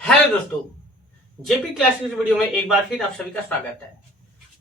Hello दोस्तों, JP class की video में एक बार फिर आप सभी का स्वागत है।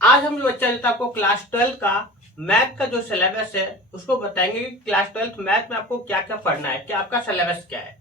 आज हम जो बच्चा देता आपको क्लास 12 का मैथ का जो सिलेबस है उसको बताएंगे कि क्लास 12 मैथ में आपको क्या क्या पढ़ना है, क्या आपका सिलेबस क्या है।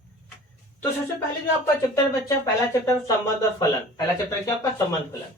तो सबसे पहले जो आपका चैप्टर बच्चा, पहला चैप्टर संबंध और फलन। पहला चैप्टर क्या आपका संबंध फलन।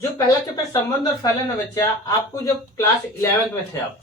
जो पहला चैप्टर संबंध और फलन है बच्चा, आपको जब क्लास 11 में थे आप,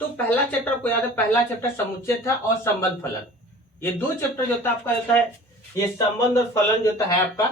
तो पहला चैप्टर आपको याद है, पहला चैप्टर समुच्चय था और संबंध फलन। ये दो चैप्टर जो था आपका होता है, ये संबंध और फलन जो है आपका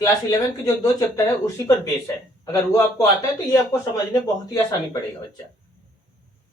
क्लास 11 के जो दो चैप्टर है उसी पर बेस है। अगर वो आपको आता है तो ये आपको समझने बहुत ही आसानी पड़ेगा बच्चा।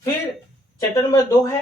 फिर चैप्टर नंबर 2 है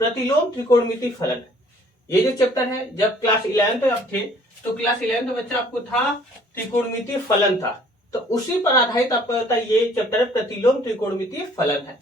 प्रतिलोम त्रिकोणमिति फलन। ये जो चैप्टर है, जब क्लास 11 पे आप थे तो क्लास 11 में बच्चा आपको था त्रिकोणमिति फलन था, तो उसी पर आधारित आपका होता है ये चैप्टर है प्रतिलोम त्रिकोणमिति फलन है।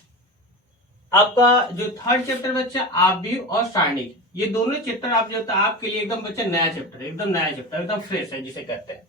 आपका जो थर्ड चैप्टर बच्चा आव्यूह और सारणिक, ये दोनों चैप्टर आप जो आपके लिए एकदम बच्चा नया चैप्टर, एकदम नया चैप्टर, एकदम फ्रेश है जिसे कहते हैं,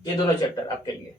ये दोनों चैप्टर आपके लिए।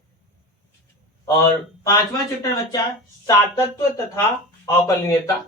और पांचवा चैप्टर बच्चा सातत्व तथा अवकलनीयता।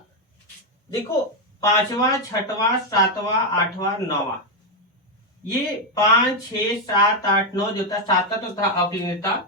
देखो, पांचवा, छठवां, सातवां, आठवां, नौवां, ये 5, 6, 7, 8, 9 जो था सातत्व तथा अवकलनीयता,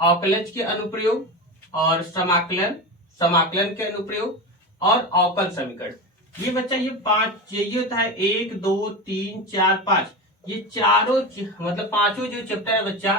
अवकलज के अनुप्रयोग और समाकलन, समाकलन के अनुप्रयोग और अवकल समीकरण। ये बच्चा ये 5 ये होता है 1, 2, 3, 4, 5, ये चारों मतलब पांचों जो चैप्टर है बच्चा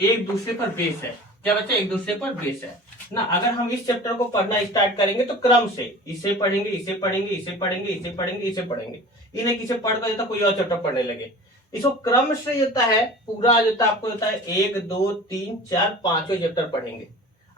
एक दूसरे पर बेस है। क्या बच्चा? एक दूसरे पर बेस है ना। अगर हम इस चैप्टर को पढ़ना स्टार्ट करेंगे तो क्रम से इसे पढ़ेंगे, इसे पढ़ेंगे, इसे पढ़ेंगे, इसे पढ़ेंगे, इसे पढ़ेंगे, इन्हें किसे पढ़कर जाता कोई और चैप्टर पढ़ने लगे। इसको क्रम से होता है पूरा जो आपको होता है 1, 2, 3, 4, पांचों चैप्टर पढ़ेंगे।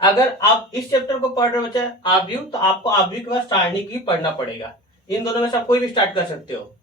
अगर आप इस चैप्टर को पढ़ रहे हो बच्चा आव्यूह, तो आपको आव्यूह के बाद सारणिक भी पढ़ना पड़ेगा। इन दोनों में से आप कोई भी स्टार्ट कर सकते हो,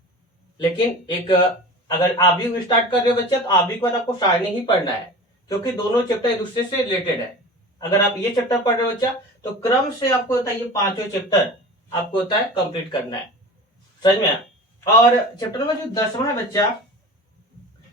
लेकिन एक अगर आव्यूह स्टार्ट कर रहे हो बच्चा तो आव्यूह के बाद आपको सारणिक ही पढ़ना है, क्योंकि दोनों चैप्टर एक दूसरे से रिलेटेड है। अगर आप ये चैप्टर पढ़ रहे हो बच्चा तो क्रम से आपको होता है ये पांचों चैप्टर आपको होता है कंप्लीट करना है, समझ में। और चैप्टर नंबर जो 10वां है बच्चा,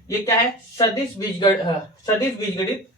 ये क्या है? सदिश बीजगणित,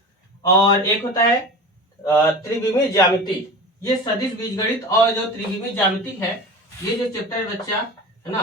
और एक होता है त्रिविमीय ज्यामिति। ये सदिश बीजगणित और जो त्रिविमीय ज्यामिति है, ये जो चैप्टर है बच्चा है ना,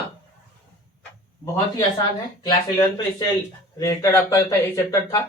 बहुत ही आसान है। क्लास 11 पे इससे रिलेटेड आपका एक चैप्टर था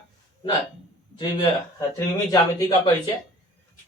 ना, त्रिविमीय ज्यामिति का परिचय,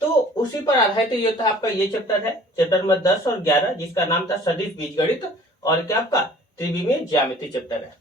तो उसी पर आधारित ये होता है आपका ये चैप्टर है, चैप्टर नंबर 10 और 11, जिसका नाम था सदिश बीजगणित और क्या आपका त्रिविमीय ज्यामिति चैप्टर है।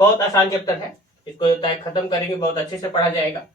बहुत आसान चैप्टर है, इसको होता है खत्म करेंगे बहुत अच्छे से पढ़ा जाएगा।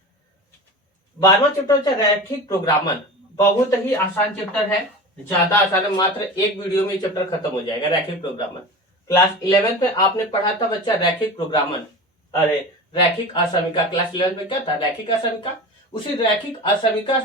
12वां चैप्टर होता है रैखिक प्रोग्रामन। बहुत ही आसान चैप्टर है, ज्यादा आसान है, मात्र एक वीडियो में चैप्टर खत्म हो जाएगा। रैखिक प्रोग्रामन क्लास 11 में आपने पढ़ा था बच्चा रैखिक प्रोग्रामन, अरे रैखिक असमीका। क्लास 11 में क्या था? रैखिक असमीका। उसी रैखिक असमीका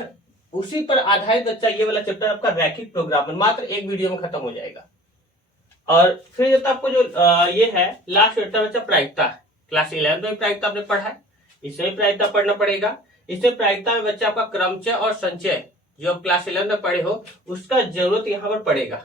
उसी पर आधारित बच्चा ये वाला चैप्टर आपका रैखिक प्रोग्रामन मात्र एक वीडियो में खत्म हो जाएगा। और फिर जो आपको जो ये है लास्ट चैप्टर बच्चा प्रायिकता। क्लास 11 में प्रायिकता आपने पढ़ा है, इसे भी प्रायिकता पढ़ना पड़ेगा। इससे प्रायिकता में बच्चा आपका क्रमचय और संचय जो क्लास 11 में पढ़े हो उसका जरूरत यहाँ पर पड़ेगा।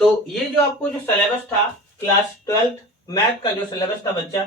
तो ये जो आपको जो सिलेबस था क्लास 12 मैथ का जो सिलेबस था बच्चा,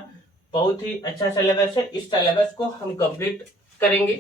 बहुत ही अच्छा सिलेबस है। इस सिलेबस को हम कंप्लीट करेंगे।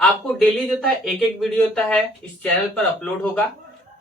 आपको डेली जो था एक एक वीडियो होता है इस चैनल पर अपलोड होगा,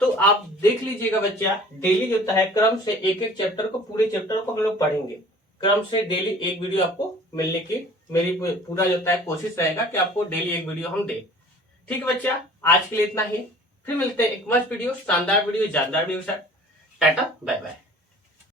तो आप देख लीजिएगा बच्चा। डेली जो है क्रम से एक एक चैप्टर को, पूरे चैप्टर को हम लोग पढ़ेंगे। क्रम से डेली एक वीडियो आपको मिलने की मेरी पूरा जो है कोशिश रहेगा कि आपको डेली एक वीडियो हम दें। ठीक है बच्चा, आज के लिए इतना ही। फिर मिलते हैं एक मस्त वीडियो, शानदार वीडियो, जानदार वीडियो के साथ। Tata bye bye.